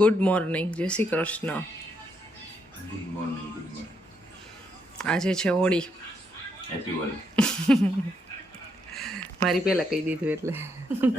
Good morning, જય Shri Krishna. Good morning. Good morning. આજે છે હોળી. હેપી હોળી. મારી પહેલા કહી દીધું એટલે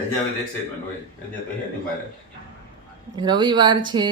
રજા આવે એક્સાઇટમેન્ટ હોય. રજા તો હે નહીં મારે. રવિવાર છે,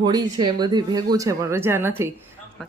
હોળી છે, બધું ભેગું છે, પણ રજા નથી.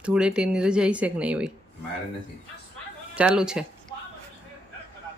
ધૂળેટીની રજા હશે કે નહીં હોય? મારે નથી. ચાલુ છે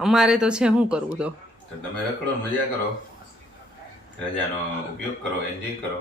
અમારે તો છે. શું કરવું તો તમે રખડો, મજા કરો, રજાનો ઉપયોગ કરો, એન્જોય કરો.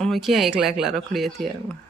અમે ક્યાં એકલા એકલા રખડીએ અત્યારમાં?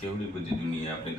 કેવડી બધી દુનિયા આપણે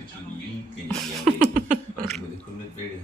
બધી ખુલ્લી પેડી.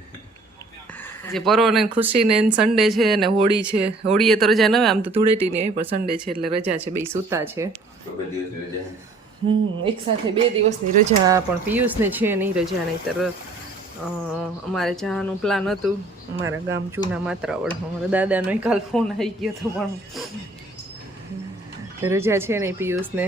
જે પર્વને ખુશી ને સન્ડે છે ને હોળી છે. હોળીએ તો રજા ન હોય, આમ તો ધૂળેટી નહીં હોય, પણ સન્ડે છે એટલે રજા છે. બે સૂતા છે. બે દિવસની રજા. એક સાથે 2 દિવસની રજા. પણ પિયુષને છે નહીં રજા, નહીંતર અમારે જવાનું પ્લાન હતું. અમારા ગામ જૂના માત્રાવડ. અમારા દાદાનો કાલ ફોન આવી ગયો હતો, પણ રજા છે નહીં પિયુષને,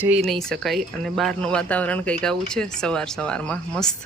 જઈ નહીં શકાય. અને બહારનું વાતાવરણ કંઈક આવું છે. સવારમાં મસ્ત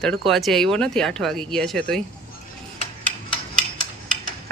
તડકો આજે આવ્યો નથી. 8 વાગી ગયા છે. તો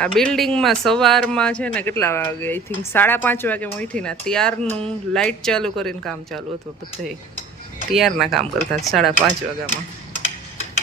આ બિલ્ડિંગમાં સવારમાં છે ને કેટલા વાગે, આઈ થિંક 5:30 વાગે હું ઉઠીને ત્યારનું લાઇટ ચાલુ કરીને કામ ચાલુ હતું. બધા ત્યારના કામ કરતા 5:30 વાગ્યામાં.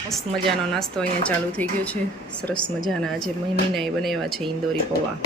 મસ્ત મજાનો નાસ્તો અહીંયા ચાલુ થઈ ગયો છે. સરસ મજાના આજે મમ્મીના એ બનાવ્યા છે ઇન્દોરી પૌવા.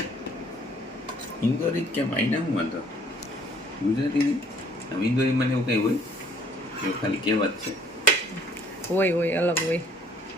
ઇન્દોરી કેમ આઈના હું વાંધો? ગુજરાતી ઇન્દોરી મને એવું કંઈ હોય એવું ખાલી કહેવત છે? હોય અલગ હોય.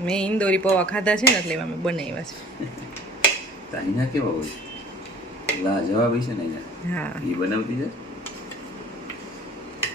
મેં ઇન્દોરી પૌવા ખાધા છે ને એટલે એમાં મેં બનાવ્યા છે. તાઈના કેવા હોય? લા જવાબ છે ને અહીંયા. હા, એ બનાવતી છે.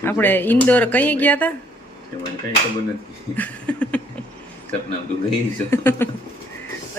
આપણે ઇન્દોર કઈ ગયા હતા? મને કઈ ખબર નથી. સપના તું ગઈ છો.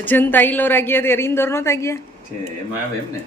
અજંતા ઇલોરા ગયા ત્યારે ઇન્દોર નહોતા ગયા છે એમાં આવે એમ ને?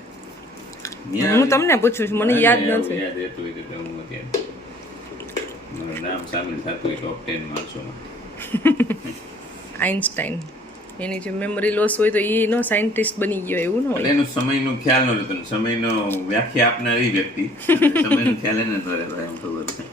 હું તમને પૂછું છું, મને યાદ નથી. યાદ રહેતું હોય તો હું અત્યારે મારું નામ સામેલ થતું હોય ટોપ 10 માણસોમાં. આઇન્સ્ટાઈન, એની જે મેમરી લોસ હોય તો એ નો સાયન્ટિસ્ટ બની ગયો એવું ન હોય. એનો સમયનો ખ્યાલ ન રહેતો. સમયનો વ્યાખ્યા આપનારી વ્યક્તિ સમયનો ખ્યાલ એને ન રહેતો. એમ ખબર છે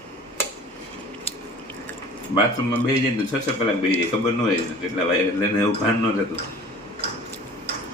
બાથરૂમમાં બેસી જાય તો 6 કલાક બેસી જાય, ખબર ન હોય કેટલા વાગે, એટલે એને એવું ભાન ન રહેતું.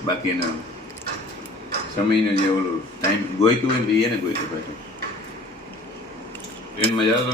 બાકી એના સમયનો જે ઓલું ટાઈમ ગોઈતું હોય ને એને ગોઈતું પાછું. ટ્રેનમાં જતો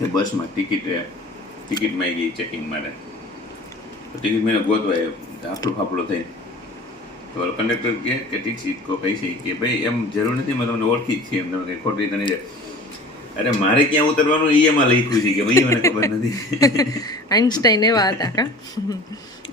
ને બસમાં ટિકિટ માંગી ચેકિંગ માટે. ટિકિટ મેં ગોતવા આપણો ફાફડો થઈ તો કંડક્ટર કે ટિકિટ કો પૈસા કે ભાઈ એમ જરૂર નથી, મેં તમને ઓળખી જ છીએ, એમ તમે કંઈ ખોટી રીતે નહીં જાય. અરે મારે ક્યાં ઉતરવાનું એ એમાં લખ્યું છે કે ભાઈ મને ખબર નથી. આઇન્સ્ટાઈન એવા હતા કા,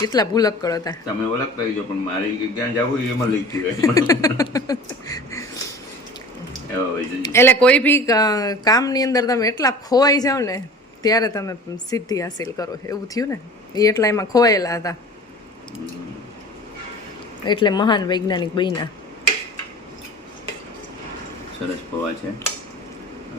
કેટલા ભૂલક્કડ હતા. તમે ઓળખતા જો, પણ મારે ક્યાં જવું એમાં લખ્યું. એટલે કોઈ બી કામની અંદર તમે એટલા ખોવાઈ જાવ ને ત્યારે તમે સિદ્ધિ હાસિલ કરો, એવું થયું ને. એ એટલા એમાં ખોવાયેલા હતા એટલે મહાન વૈજ્ઞાનિક બન્યા. સરસ પૌવા છે.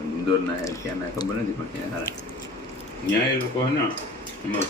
ઇન્દોરના ક્યાંના ખબર નથી, પણ ત્યાં સારા. ત્યાં એ લોકો હે ને એમાં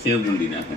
સેવ ગુંડી નાખે,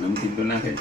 નમકીન તો નાખે,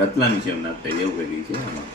રતલાની સેવ નાખતા એવું કંઈક છે આમાં.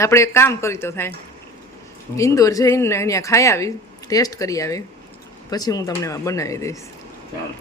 આપણે એક કામ કરી તો થાય, ઇન્દોર જઈને અહીંયા ખાઈ આવી, ટેસ્ટ કરી આવી, પછી હું તમને એમાં બનાવી દઈશ. ચાલો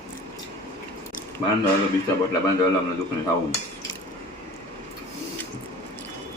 બાંધો હાલો, બીજા બોટલા બાંધો હાલો, અમને દુકાને ખાવું.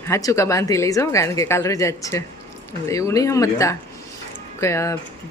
હાચુકા બાંધી લઈ જાઓ, કારણ કે કાલ રજા જ છે. એટલે એવું નહીં સમજતા કે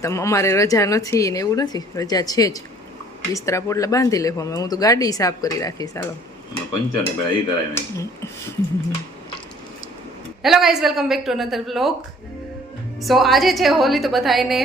અમારે રજા નથી ને એવું નથી, રજા છે જ. બિસ્તરા પોટલા બાંધી લેવો. અમે હું તો ગાડી સાફ કરી રાખીશ. ચાલો પંચર ને એ કરાય નહીં. Hello guys, welcome back to another blog. So આજે છે હોલી, તો બધાને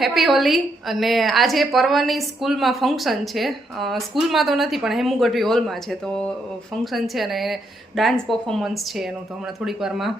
હેપી હોલી. અને આજે પર્વની સ્કૂલમાં ફંક્શન છે. સ્કૂલમાં તો નથી પણ હેમુગઢવી હોલમાં છે, તો ફંક્શન છે અને ડાન્સ પરફોર્મન્સ છે એનું. તો હમણાં થોડીક વારમાં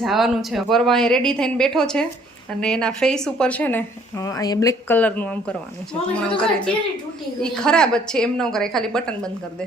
જવાનું છે. પર્વ અહીંયા રેડી થઈને બેઠો છે અને એના ફેસ ઉપર છે ને અહીંયા બ્લેક કલરનું આમ કરવાનું છે. આમ કરી દે, એ ખરાબ જ છે, એમ ન કરે, ખાલી બટન બંધ કરી દે.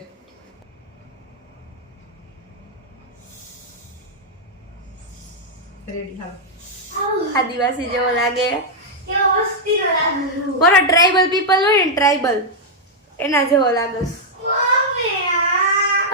રેડી, હાલો. આદિવાસી જેવો લાગે, બરો ટ્રાઇબલ પીપલ હોય ને, ટ્રાઇબલ એના જેવો લાગે.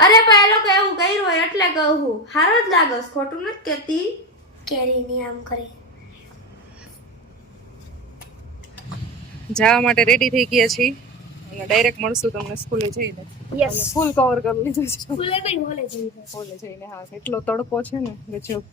અરે પણ એ લોકો એવું કર્યું હોય એટલે કહું, હારો જ લાગસ, ખોટું નથી કહેતી. કેરીની આમ કરી જવા માટે રેડી થઈ ગયા છીએ અને ડાયરેક્ટ મળશું તમને સ્કૂલે જઈને. યસ ફૂલ કવર કરી લીધું છે સ્કૂલે કઈ હોલે જઈ ઓલે જઈને. હા, કેટલો તડકો છે ને ગજબ.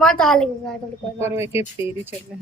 માતા હાલી ગાડો પરવે કેપ પહેરી છે એટલે.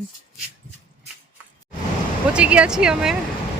પહોંચી ગયા છીએ અમે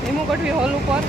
હેમુ ગઢવી હોલ ઉપર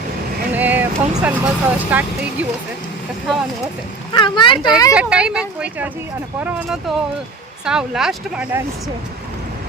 અને ફંક્શન બસ સ્ટાર્ટ થઈ ગયું હશે તો ખાવાનું હશે. અમાર આમ તો એક્ઝેક્ટ ટાઈમે જ પહોંચ્યા છીએ અને પરવાનો તો સાવ લાસ્ટમાં ડાન્સ છે.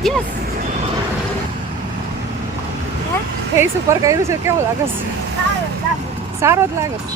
યસ ફેસ ઉપર કર્યું છે, કેવું લાગે છે? સારો જ લાગે છે.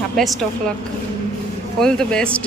હા, best of luck, all the best.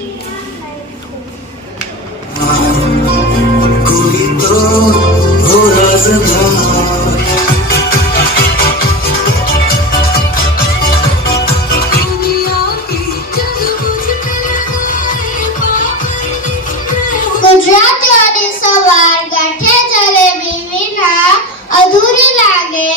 ગુજરાતીઓની સવાર ગાંઠિયા જલેબી વિના અધૂરી લાગે.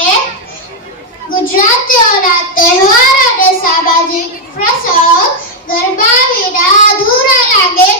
ગુજરાતીઓના તહેવાર અને સામાજિક પ્રસંગ ગરબા વિના અધૂરા લાગે.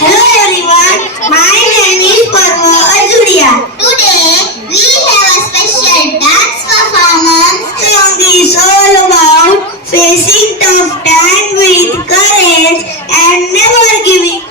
Hello everyone, my name is Parva Ajuria. Today we have a special dance performance. Song is all about facing tough time with courage and never giving.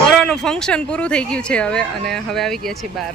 પરવાનું ફંક્શન પૂરું થઈ ગયું છે હવે અને હવે આવી ગયા છીએ બહાર.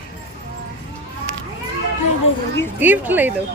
ગિફ્ટ લઈ દઉં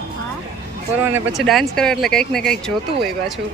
પરવાને, પછી ડાન્સ કરે એટલે કંઈક ને કંઈક જોતું હોય પાછું.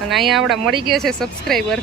અને અહીંયા આપણા મળી ગયા છે સબસ્ક્રાઈબર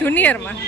જુનિયરમાં.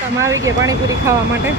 તમે આવી ગયા પાણીપુરી ખાવા માટે.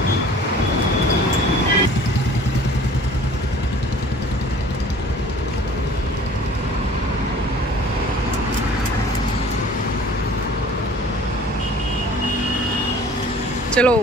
ચલો,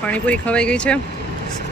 પાણીપુરી ખવાઈ ગઈ છે.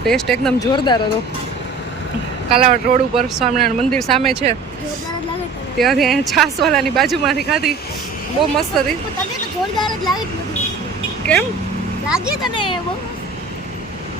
ટેસ્ટ એકદમ જોરદાર હતો. કાલાવડ રોડ ઉપર સ્વામિનારાયણ મંદિર સામે છે, ત્યાંથી અહીંયા છાસવાલાની બાજુમાંથી ખાધી. બહુ મસ્ત હતી. તને તો જોરદાર જ લાગે છે. કેમ લાગે તને બહુ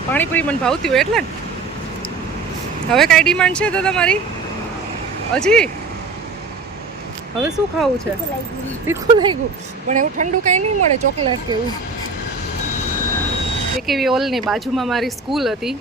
પાણીપુરી મને ભાવતી હોય એટલે ને. હવે કાંઈ ડિમાન્ડ છે તો તમારી હજી? હવે શું ખાવું છે? તીખું લાગ્યું પણ એવું ઠંડુ કાંઈ નહીં મળે, ચોકલેટ કે એવું. એકેવી હોલની બાજુમાં મારી સ્કૂલ હતી,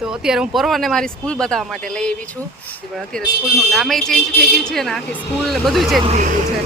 તો અત્યારે હું પરવાને મારી સ્કૂલ બતાવવા માટે લઈ આવી છું. પણ અત્યારે સ્કૂલનું નામે ચેન્જ થઈ ગયું છે અને આખી સ્કૂલ ને બધું ચેન્જ થઈ ગયું છે.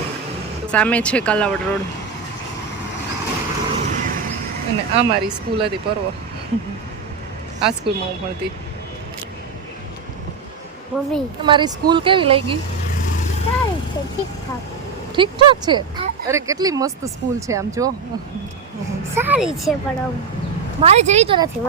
તો સામે છે કાલાવડ રોડ અને આ મારી સ્કૂલ હતી પરવા. આ સ્કૂલમાં હું ભણતી. મમ્મી તમારી સ્કૂલ કેવી લાગી? સારી છે, ઠીકઠાક ઠીકઠાક છે? અરે કેટલી મસ્ત સ્કૂલ છે, આમ જો. સારી છે પણ મારે જઈ તો નથી.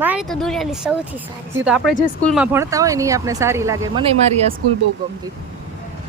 મારી તો દુનિયાની સૌથી સારી એ તો આપણે જે સ્કૂલમાં ભણતા હોય ને એ આપણે સારી લાગે. મને મારી આ સ્કૂલ બહુ ગમતી.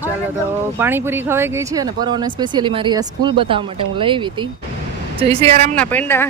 ચાલો તો પાણીપુરી ખવાઈ ગઈ છે અને પરવાને સ્પેશિયલી મારી આ સ્કૂલ બતાવવા માટે હું લઈ આવી હતી. જય સિયારામના પેંડા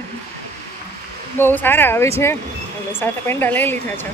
બહુ સારા આવે છે એટલે સાથે પેંડા લઈ લીધા છે.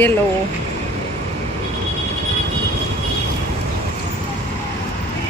Yellow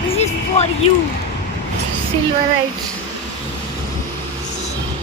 This is for you, Silverite.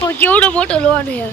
પણ કેવડો મોટો લોન છે.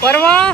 પરવા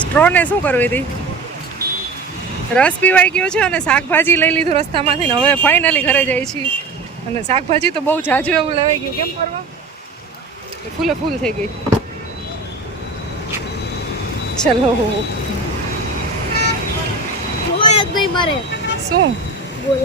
સ્ટ્રોને શું કરવી હતી? રસ પીવાઈ ગયો છે અને શાકભાજી લઈ લીધું રસ્તામાંથી ને હવે ફાઇનલી ઘરે જાય છીએ. અને શાકભાજી તો બહુ જાજુ એવું લેવાઈ ગયું. કેમ પરવા? ફૂલે ફૂલ થઈ ગઈ. ચલો જોવાય જ નહીં મારે. શું બોલ.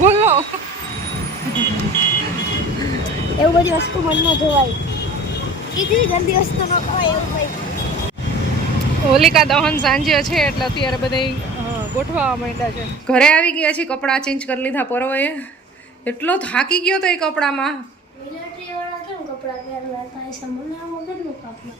બોલો? એવું બધી વસ્તુ મન ન જોવાય. ઈજી ગંદી વસ્તુ ન ખવાય એવું ભાઈ. હોલિકા દહન સાંજે છે એટલે અત્યારે બધા ગોઠવા માંડ્યા છે. ઘરે આવી ગયા છીએ. કપડાં ચેન્જ કરી લીધા પરવાએ. એટલો થાકી ગયો તો એ કપડામાં. મિલિટરી વાળા કેમ કપડાં પહેરવા થાય છે? મને આવું કેટલું કપડાં.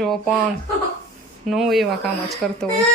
જો પણ નો એવા કામ જ કરતો હોય.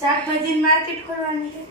શાકભાજી માર્કેટ કરવાની છે.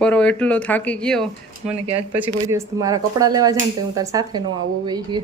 પરો એટલો થાકી ગયો મને કે આજ પછી કોઈ દિવસ તું મારા કપડાં લેવા જાય ને તો હું તારી સાથે ન આવું હોય કે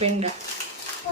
પેંડા.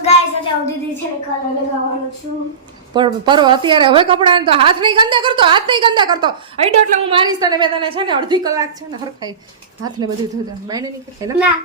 ગાઈસ અત્યારે દીદી છે ને કલર લગાવવાનો છું. પણ પરો અત્યારે હવે કપડાં તો હાથ નહીં ગંદા કરતો આઈડો એટલે હું મારીશ તને. મેં તને છે ને અડધી કલાક છે ને હરખાઈ હાથને બધું ધોતા બાઈને નહીં કરે. ના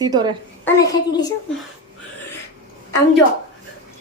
સીધો રે. અને ખેંચી લીધું. આમ જો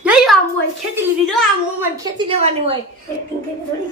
જોયું આમ હોય ખેંચી લીધી. જો આમ મને ખેંચી લેવાની હોય. એક્ટિંગ કરીને થોડી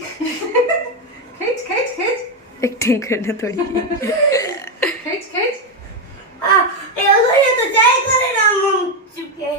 એક્ટિંગ કરીને થોડી ખેંચ આ એ અગર તો જાય કરે ને આમ ચૂકે.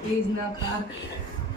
પ્લીઝ ના ખા.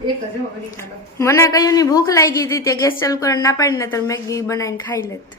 એક જ હો અડી ખાતો. મને કયું ની ભૂખ લાગી હતી તે ગેસ ચાલુ કરીને ના પાડી ને તો મેગી બનાવીને ખાઈ લેત.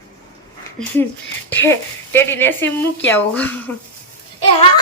ટેડીને સીમ મૂકી આવો. એ હા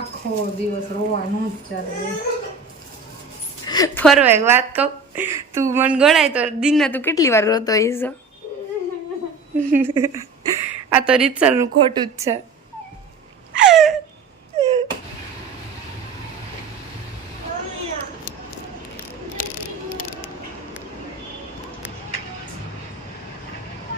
આખો દિવસ રોવાનું જ ચાલે. ફરવા એક વાત કહું, તું મને ગણાય તો દિનના તું કેટલી વાર રોતો હોઈશ. આ તો રીતસરનું ખોટું જ છે.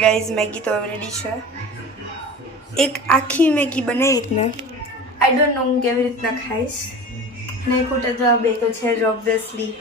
ગાઈઝ મેગી તો રેડી છે. એક આખી મેગી બનાવી ને આઈ ડોન્ટ નો હું કેવી રીતના ખાઈશ. નહીં ખૂટે તો આ બે તો છે જ ઓબ્વિયસલી,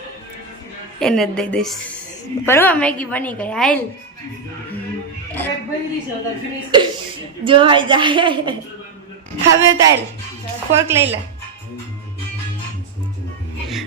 એને જ દઈ દઈશ. બરોબર મેગી બની ગઈ. હાલ જોવાઈ જાય. હવે તાલ ફોર્ક લઈ લે.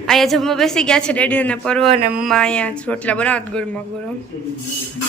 અહીંયા જમવા બેસી ગયા છે ડેડી અને પરવો અને મમ્મા અહીંયા રોટલા બનાવત ગરમા ગરમ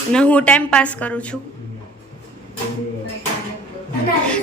અને હું ટાઈમ પાસ કરું છું.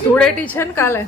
ધૂળેટી છે ને કાલે,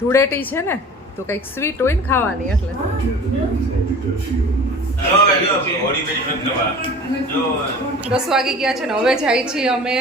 ધૂળેટી છે ને તો કંઈક સ્વીટ હોય ને ખાવાની એટલે. 10 વાગી ગયા છે ને હવે જાય છીએ અમે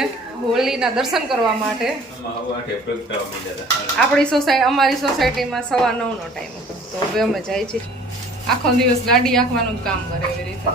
હોળીના દર્શન કરવા માટે. અમારી સોસાયટીમાં 9:15નો ટાઈમ હતો તો હવે અમે જાય છીએ. આખો દિવસ ગાડી આંકવાનું જ કામ કરે એવી રીતે.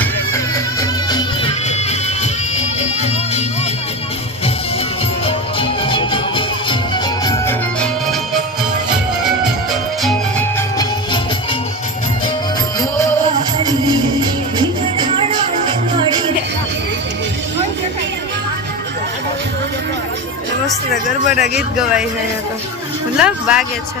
મસ્ત ગરબાના ગીત ગવાય છે અહીંયા તો, મતલબ વાગે છે.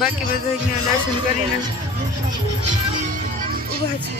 બાકી બધા અહીંયા દર્શન કરીને ઊભા છે.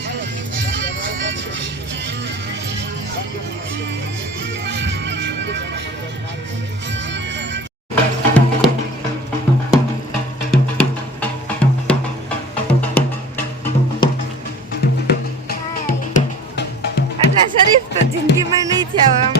આટલા શરીફ તો જિંદગીમાં નહીં થયા આમ.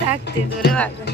થાકતી તો રેવા દે.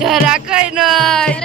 જરા કઈ નહીં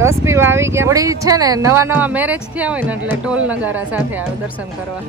રસ પીવા આવી ગયા. વળી છે ને નવા મેરેજ થયા હોય ને એટલે ઢોલ નગારા સાથે આવે દર્શન કરવા.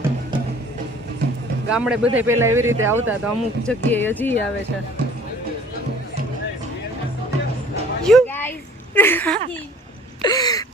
ગામડે બધે પેલા એવી રીતે આવતા તો અમુક જગ્યાએ હજી આવે છે.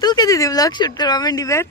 તું કીધી હતી બ્લોગ શૂટ કરવા માંડી બેન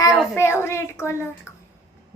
તારો ફેવરેટ કલર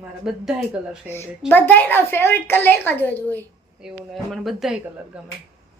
મારા બધાય કલર ફેવરેટ. બધાયનો ફેવરેટ કલર એક જ હોય. એવું ને મને બધાય કલર ગમે.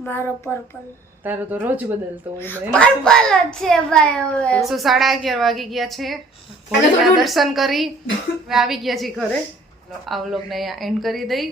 મારો પર્પલ. તારો તો રોજ બદલતો હોય. પર્પલ જ છે ભાઈ હવે. 11:30 વાગી ગયા છે. હોળીના દર્શન કરી હવે આવી ગયા છીએ ઘરે. આ વ્લોગને અહીંયા એન્ડ કરી દઈ.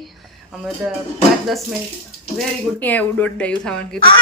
અમે 5-10 મિનિટ વેરી ગુડ. ત્યાં એવું દોડાયું થવાનું કીધું.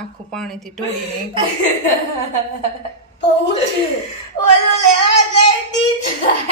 આખું પાણીથી ઢોળીને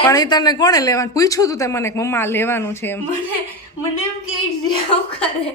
પણ એ તને કોણે લેવાનું પૂછ્યું તું તે મને કે મમ્મા લેવાનું છે એમ. મને એમ કે કરે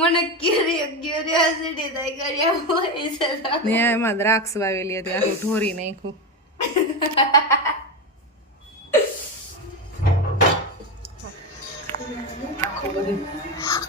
મને ક્યુરિયોસિટી થાય કર્યા હોય છે. ત્યાં એમાં દ્રાક્ષ વાવેલી હતી આખું ઢોરી નાખ્યું.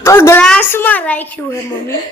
તો ગ્લાસમાં રાખ્યું હે મમ્મી.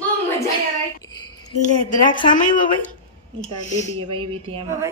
બહુ મજા લે દ્રાક્ષ આમાં ભાઈ તાર બેબીએ વાવી હતી એમાં.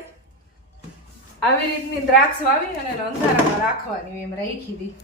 આવી રીતની દ્રાક્ષ વાવી અને એને અંધારામાં રાખવાની એમ રાખી હતી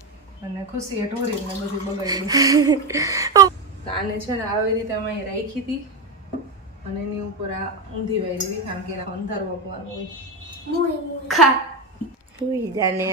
અને ખુશીએ ઢોરીને બધું બગાડ્યું. તો આને છે ને આવી રીતે અમે અહીં રાખી હતી અને એની ઉપર આ ઊંધી વાવી હતી કારણ કે એના અંધારું આપવાનું હોય. ખા હુઈ જાને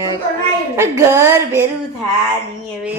ઘર બેરું થા નહીં હવે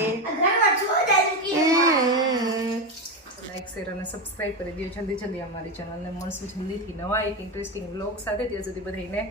લાઈક શેર અને સબસ્ક્રાઇબ કરી દો જલ્દી અમારી ચેનલને. મળશું જલ્દીથી નવા એક ઇન્ટરેસ્ટિંગ વ્લોગ સાથે. ત્યાં સુધી બધાને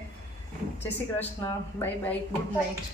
જય Shri Krishna. Bye bye. Good night.